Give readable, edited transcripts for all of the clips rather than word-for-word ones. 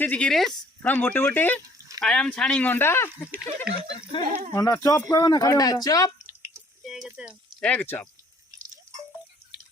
This is Girish from Bhuti Bhuti. I am churning Honda. अंडा chop करो ना खाली Honda chop. Egg chop.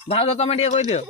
भाव तो मैं कोई दियो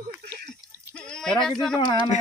एरा किसी तो ना ना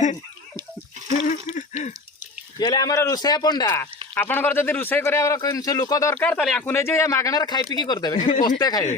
ये ले हमारा रुसैया पंडा आपनकर जदि रुसै करैया किछ लोक दरकार ताले आकु नै जे मागणार खाइ पिकी कर देबे बस्ते खाइबे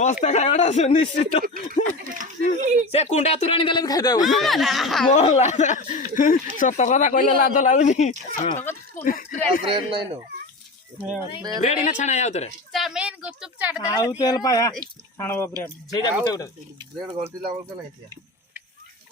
बस्ता खाइबा सुनिश्चित से कुंडा तुरानी देले खाइ देबो मोला सत कथा कइले लाज लागुनी ब्रेड नहीं नो ब्रेड इना छाना आउ तरे चाउमीन गुपचुप चाट दे आउ तेल पाया खाणबो ब्रेड जे जा गुटे गुटे ब्रेड गलती लागल के नहीं थिया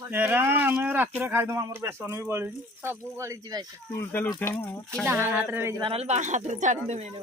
एरा हम रात रे खाइ दम हमर बेसन भी बळी सब गली जीवा तुल तेल उठे म कि डाहां हाथ रे जीवा नल बाहां हाथ रे छाड़ दे मेरे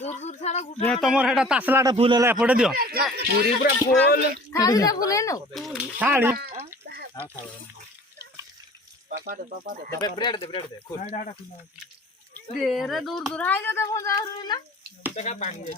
दूर दूर छाड़ा गुटा जे तमर हेटा तासलाटा फूल होला एपटे दियो पूरी पूरा फूल थाली रे फुले नो थाली दे ब्रेड दे खुद दे रे दूर दूर आइ जा मजा आउला तका पानी जे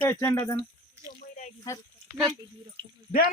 ए चंडा देना